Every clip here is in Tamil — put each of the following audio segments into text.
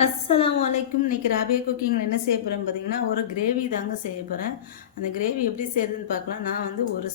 அஸ்ஸலாமு அலைக்கும். இன்றைக்கி ராபியா குக்கிங்கில் என்ன செய்ய போகிறேன்னு பார்த்தீங்கன்னா, ஒரு கிரேவி தாங்க செய்ய போகிறேன். அந்த கிரேவி எப்படி செய்கிறதுன்னு பார்க்கலாம். நான் வந்து ஒரு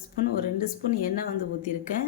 2 ஸ்பூன் எண்ணெய் வந்து ஊற்றிருக்கேன்.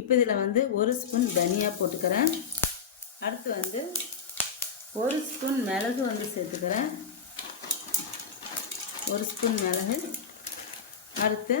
இப்போ இதில் வந்து 1 ஸ்பூன் தனியா போட்டுக்கிறேன். அடுத்து வந்து 1 ஸ்பூன் மிளகு வந்து சேர்த்துக்கிறேன். 1 ஸ்பூன் மிளகு. அடுத்து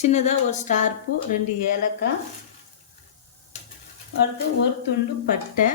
சின்னதாக ஒரு ஸ்டார் பூ, 2 ஏலக்காய். அடுத்து ஒரு துண்டு பட்டை,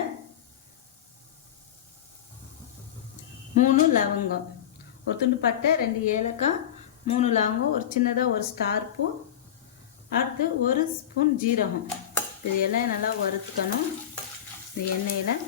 3 லவங்கம். ஒரு துண்டு பட்டை, 2 ஏலக்காய், 3 லவங்கம், ஒரு சின்னதாக ஒரு ஸ்டார் பூ. அடுத்து 1 ஸ்பூன் ஜீரகம். இது எல்லாம் நல்லா வறுத்துக்கணும் இந்த எண்ணெயில்.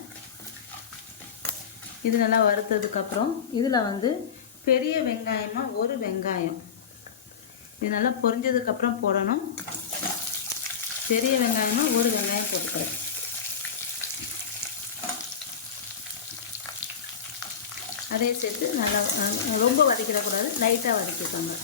இது நல்லா வறுத்ததுக்கப்புறம் இதில் வந்து பெரிய வெங்காயமாக 1 வெங்காயம். இது நல்லா பொரிஞ்சதுக்கப்புறம் போடணும். பெரிய வெங்காயமாக 1 வெங்காயம் போட்டுக்கிறேன். அதே சேர்த்து நல்லா ரொம்ப வதக்கிடக்கூடாது, லைட்டாக வதக்கிக்கோங்க.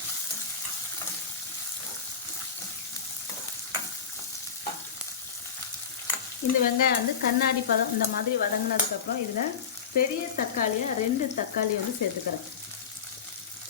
இந்த வெங்காயம் வந்து கண்ணாடி பதம் இந்த மாதிரி வதங்கினதுக்கப்புறம் இதில் பெரிய தக்காளியாக 2 தக்காளி வந்து சேர்த்துக்கிறேன்.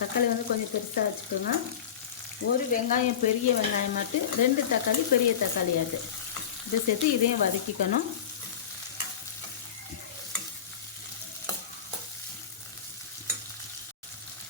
தக்காளி வந்து கொஞ்சம் பெருசாக வச்சுக்கோங்க. 1 வெங்காயம் பெரிய வெங்காயம் மாட்டு, 2 தக்காளி பெரிய தக்காளியாட்டு. இதை சேர்த்து இதையும் வதக்கிக்கணும்.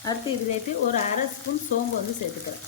அடுத்து இதுலேட்டு ஒரு 1/2 ஸ்பூன் சோம்பு வந்து சேர்த்துக்கிறேன்.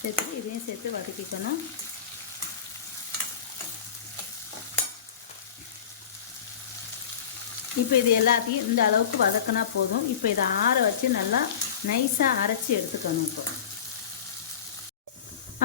சேர்த்து இதையும் சேர்த்து வதக்கிக்கணும். இப்போ இது எல்லாத்தையும் இந்த அளவுக்கு வதக்கினா போதும். இப்போ இதை ஆற வச்சு நல்லா நைஸாக அரைச்சி எடுத்துக்கணும். இப்போ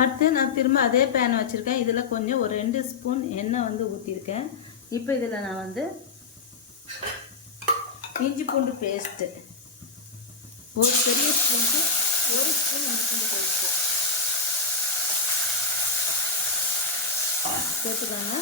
அடுத்து நான் திரும்ப அதே பேன் வச்சுருக்கேன். இதில் கொஞ்சம் ஒரு 2 ஸ்பூன் எண்ணெய் வந்து ஊற்றிருக்கேன். இப்போ இதில் நான் வந்து இஞ்சி பூண்டு பேஸ்ட்டு ஒரு பெரிய ஸ்பூனுக்கு 1 ஸ்பூன் இஞ்சி பூண்டு பேஸ்ட்டு சேர்த்துக்கோங்க.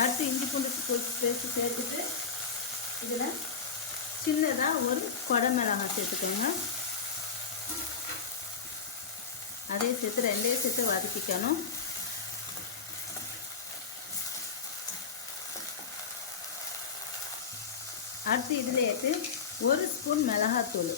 அடுத்து இஞ்சி பூண்டு பேஸ்ட்டு சேர்த்துட்டு இதில் சின்னதாக ஒரு குடமிளகாய் சேர்த்துக்கோங்க. அதே சேர்த்து 2 சேர்த்து வதக்கிக்கணும். அடுத்து இதில் ஏற்று 1 ஸ்பூன் மிளகாத்தூள்,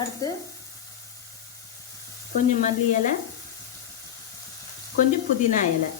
அடுத்து கொஞ்சம் மல்லி இலை, கொஞ்சம் புதினா இலை,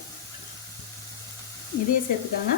இதையும் சேர்த்துக்கோங்க.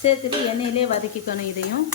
சேர்த்துட்டு எண்ணெயிலே வதக்கிக்கணும். இதையும்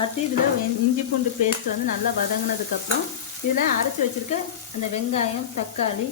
அடுத்து இதில் இஞ்சி பூண்டு பேஸ்ட் வந்து நல்லா வதங்கினதுக்கப்புறம் இதில் அரைச்சி வச்சுருக்க அந்த வெங்காயம், தக்காளி,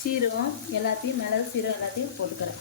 சீரகம் எல்லாத்தையும், மிளகு சீரகம் எல்லாத்தையும் போட்டுக்கிறேன்.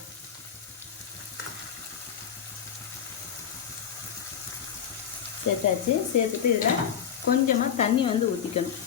சேர்த்தாச்சு. சேர்த்துட்டு இதில் கொஞ்சமாக தண்ணி வந்து ஊற்றிக்கணும்.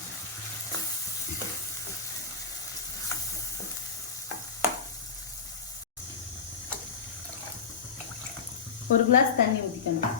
ஒரு கிளாஸ் தண்ணி ஊற்றிக்கணும்.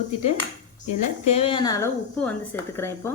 ஊற்றிட்டு இதில் தேவையான அளவு உப்பு வந்து சேர்த்துக்கிறேன். இப்போ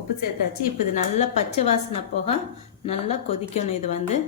உப்பு சேர்த்தாச்சு. இப்போ இது நல்லா பச்சை வாசனை போக நல்லா கொதிக்கணும். இது வந்து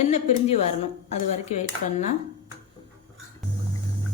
எண்ணெய் பிரிஞ்சு வரணும், அது வரைக்கும் வெயிட் பண்ணலாம்.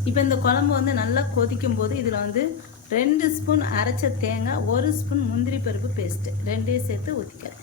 இப்போ இந்த குழம்பு வந்து நல்லா கொதிக்கும் போது இதில் வந்து 2 ஸ்பூன் அரைச்ச தேங்காய், 1 ஸ்பூன் முந்திரி பருப்பு பேஸ்ட்டு 2 சேர்த்து ஊற்றிக்கிறேன்.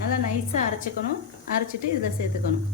நல்லா நைஸாக அரைச்சிக்கணும். அரைச்சிட்டு இதில் சேர்த்துக்கணும்.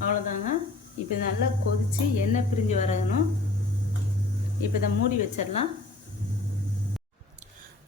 அவ்வளோதாங்க. இப்போ நல்லா கொதித்து எண்ணெய் பிரிஞ்சு வரணும். இப்போ இதை மூடி வச்சிடலாம்.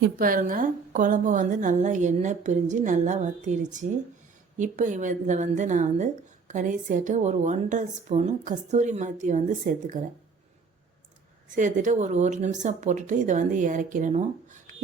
இப்போ பாருங்க, குழம்பு வந்து நல்லா எண்ணெய் பிரிஞ்சு நல்லா வத்திருச்சு. இப்போ இதில் வந்து நான் வந்து கடைசியாட்டு ஒரு 1.5 ஸ்பூனு கஸ்தூரி மேத்தி வந்து சேர்த்துக்கிறேன். சேர்த்துட்டு ஒரு நிமிஷம் போட்டுட்டு இதை வந்து இறக்கிடணும்.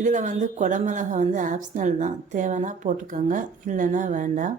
இதில் வந்து குடமிளகா வந்து ஆப்ஷனல் தான், தேவைன்னா போட்டுக்கோங்க, இல்லைன்னா வேண்டாம்.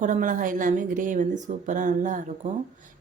குடமிளகாய் எல்லாமே கிரேவி வந்து சூப்பராக நல்லா இருக்கும்.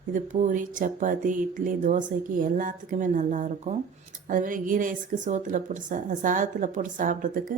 இது பூரி, சப்பாத்தி, இட்லி, தோசைக்கு எல்லாத்துக்குமே நல்லாயிருக்கும். அதுமாதிரி கீ ரைஸ்க்கு சோத்தில் போட்டு சாதத்தில் போட்டு சாப்பிட்றதுக்கு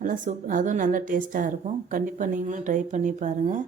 நல்லா அதுவும் நல்லா டேஸ்ட்டாக இருக்கும். கண்டிப்பாக நீங்களும் ட்ரை பண்ணி பாருங்கள்.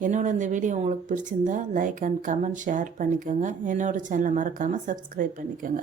என்னோட இந்த வீடியோ உங்களுக்கு பிடிச்சிருந்தா லைக் அண்ட் கமெண்ட் ஷேர் பண்ணிக்கோங்க. என்னோட சேனலை மறக்காமல் சப்ஸ்கிரைப் பண்ணிக்கோங்க.